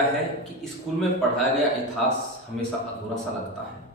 किया है कि स्कूल में पढ़ाया गया इतिहास हमेशा अधूरा सा लगता है।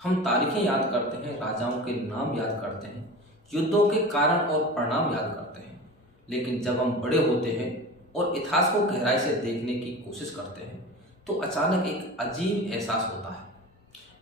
हम तारीखें याद करते हैं, राजाओं के नाम याद करते हैं, युद्धों के कारण और परिणाम याद करते हैं, लेकिन जब हम बड़े होते हैं और इतिहास को गहराई से देखने की कोशिश करते हैं तो अचानक एक अजीब एहसास होता है।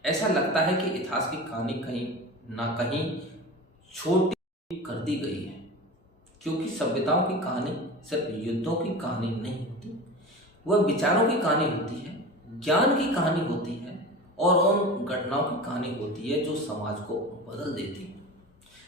ऐसा लगता है कि इतिहास की कहानी कहीं ना कहीं छोटी कर दी गई है, क्योंकि सभ्यताओं की कहानी सिर्फ युद्धों की कहानी नहीं होती, वह विचारों की कहानी होती है, ज्ञान की कहानी होती है और उन घटनाओं की कहानी होती है जो समाज को बदल देती है।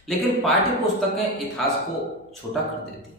लेकिन पाठ्य पुस्तकें इतिहास को छोटा कर देती है।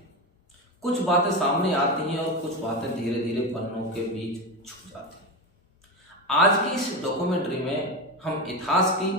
कुछ बातें सामने आती हैं और कुछ बातें धीरे धीरे पन्नों के बीच छुप जाती हैं। आज की इस डॉक्यूमेंट्री में हम इतिहास की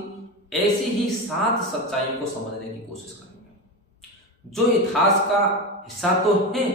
ऐसी ही 7 सच्चाइयों को समझने की कोशिश करेंगे जो इतिहास का हिस्सा तो है,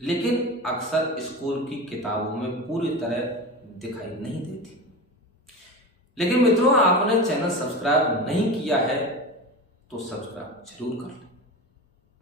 लेकिन अक्सर स्कूल की किताबों में पूरी तरह दिखाई नहीं देती। लेकिन मित्रों, आपने चैनल सब्सक्राइब नहीं किया है तो सब्सक्राइब जरूर कर लें,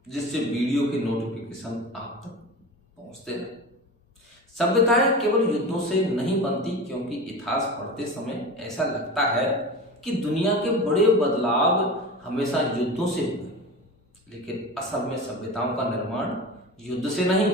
जिससे वीडियो की नोटिफिकेशन आप तक पहुंचते रहे। सभ्यताएं केवल युद्धों से नहीं बनती, क्योंकि इतिहास पढ़ते समय ऐसा लगता है कि दुनिया के बड़े बदलाव हमेशा युद्धों से हुए, लेकिन असल में सभ्यताओं का निर्माण युद्ध से नहीं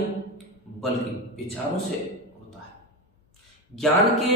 बल्कि विचारों से होता है। ज्ञान के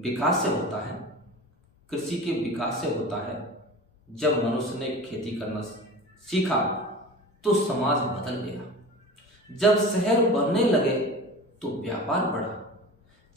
विकास से होता है, कृषि के विकास से होता है। जब मनुष्य ने खेती करना सीखा तो समाज बदल गया। जब शहर बनने लगे तो व्यापार बढ़ा।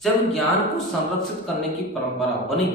जब ज्ञान को संरक्षित करने की परंपरा बनी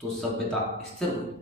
तो सभ्यता स्थिर हुई।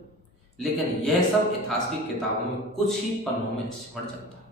लेकिन यह सब इतिहास की किताबों में कुछ ही पन्नों में सिमट जाता है।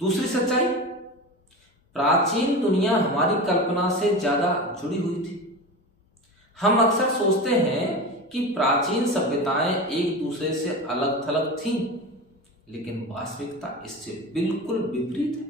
दूसरी सच्चाई, प्राचीन दुनिया हमारी कल्पना से ज्यादा जुड़ी हुई थी। हम अक्सर सोचते हैं कि प्राचीन सभ्यताएं एक दूसरे से अलग थलग थीं, लेकिन वास्तविकता इससे बिल्कुल विपरीत है।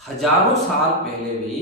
हजारों साल पहले भी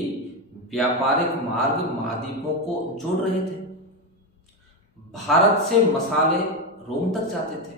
व्यापारिक मार्ग महाद्वीपों को जोड़ रहे थे। भारत से मसाले रोम तक जाते थे।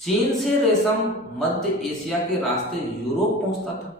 चीन से रेशम मध्य एशिया के रास्ते यूरोप पहुंचता था।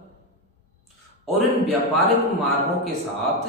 और इन व्यापारिक मार्गों के साथ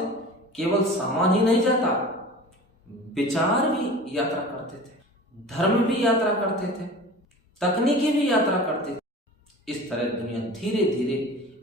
केवल सामान ही नहीं जाता, विचार भी यात्रा करते थे, धर्म भी यात्रा करते थे, तकनीकी भी यात्रा करते थे। इस तरह दुनिया धीरे धीरे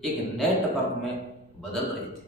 एक नेटवर्क में बदल रही थी।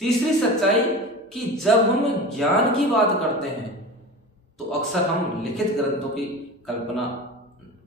तीसरी सच्चाई कि जब हम ज्ञान की बात करते हैं तो अक्सर हम लिखित ग्रंथों की कल्पना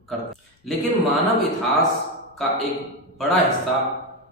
करते हैं, लेकिन मानव इतिहास का एक बड़ा हिस्सा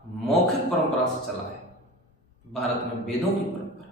मौखिक परंपरा से चला है। भारत में वेदों की परंपरा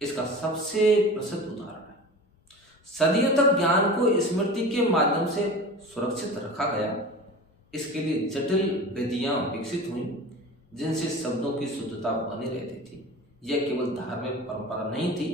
इसका सबसे प्रसिद्ध उदाहरण है। सदियों तक ज्ञान को स्मृति के माध्यम से सुरक्षित रखा गया। इसके लिए जटिल विधियां विकसित हुई, जिनसे शब्दों की शुद्धता बनी रहती थी। यह केवल धार्मिक परंपरा नहीं थी,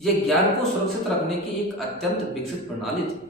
यह ज्ञान को सुरक्षित रखने की एक अत्यंत विकसित प्रणाली थी।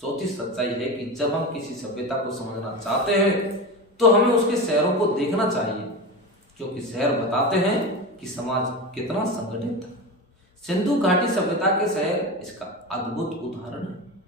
चौथी सच्चाई है कि जब हम किसी सभ्यता को समझना चाहते हैं तो हमें उसके शहरों को देखना चाहिए, क्योंकि शहर बताते हैं कि समाज कितना संगठित था। सिंधु घाटी सभ्यता के शहर इसका अद्भुत उदाहरण है।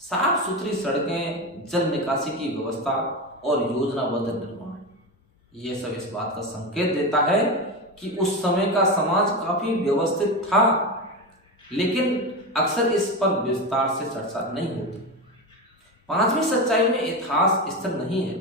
साफ सुथरी सड़कें, जल निकासी की व्यवस्था और योजनाबद्ध निर्माण, यह सब इस बात का संकेत देता है कि उस समय का समाज काफी व्यवस्थित था। लेकिन अक्सर इस पर विस्तार से चर्चा नहीं होती। पांचवी सच्चाई में इतिहास स्थिर नहीं है।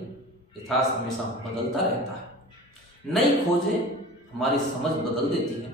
इतिहास हमेशा बदलता रहता है। नई खोजें हमारी समझ बदल देती हैं।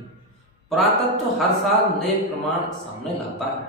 पुरातत्व हर साल नए प्रमाण सामने लाता है।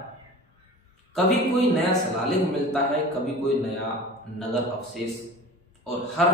कभी कोई नया शिलालेख मिलता है, कभी कोई नया नगर अवशेष, और हर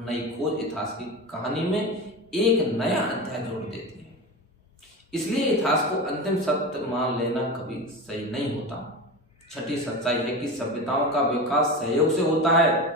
नई खोज इतिहास की कहानी में एक नया अध्याय जोड़ देती है। इसलिए इतिहास को अंतिम सत्य मान लेना कभी सही नहीं होता। छठी सच्चाई है कि सभ्यताओं का विकास सहयोग से होता है।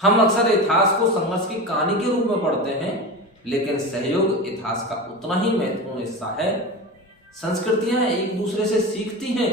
हम अक्सर इतिहास को संघर्ष की कहानी के रूप में पढ़ते हैं, लेकिन सहयोग इतिहास का उतना ही महत्वपूर्ण हिस्सा है। संस्कृतियां एक दूसरे से सीखती हैं।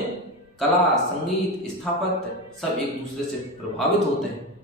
कला, संगीत, स्थापत्य सब एक दूसरे से प्रभावित होते हैं,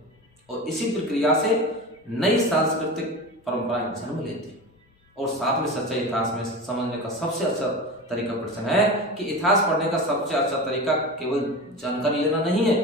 और इसी प्रक्रिया से नई सांस्कृतिक परंपराएं जन्म लेती हैं। और सातवीं सच्चाई इतिहास में समझने का सबसे अच्छा तरीका प्रश्न है कि इतिहास पढ़ने का सबसे अच्छा तरीका केवल जानकारी लेना नहीं है,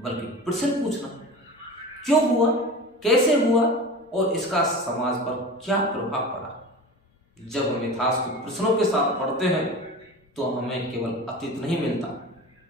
बल्कि प्रश्न पूछना। क्यों हुआ, कैसे हुआ, और इसका समाज पर क्या प्रभाव पड़ा। जब हम इतिहास को प्रश्नों के साथ पढ़ते हैं तो हमें केवल अतीत नहीं मिलता,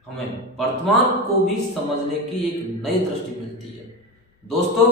हमें वर्तमान को भी समझने की एक नई दृष्टि मिलती है। दोस्तों,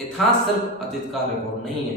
इतिहास सिर्फ अतीत का रिकॉर्ड नहीं है,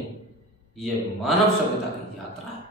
ये मानव सभ्यता की यात्रा है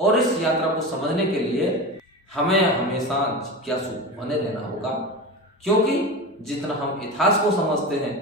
और इस यात्रा को समझने के लिए हमें हमेशा जिज्ञासु बने रहना होगा, क्योंकि जितना हम इतिहास को समझते हैं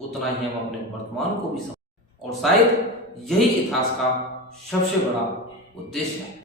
उतना ही हम अपने वर्तमान को भी समझते हैं और शायद यही इतिहास का सबसे बड़ा उद्देश्य है।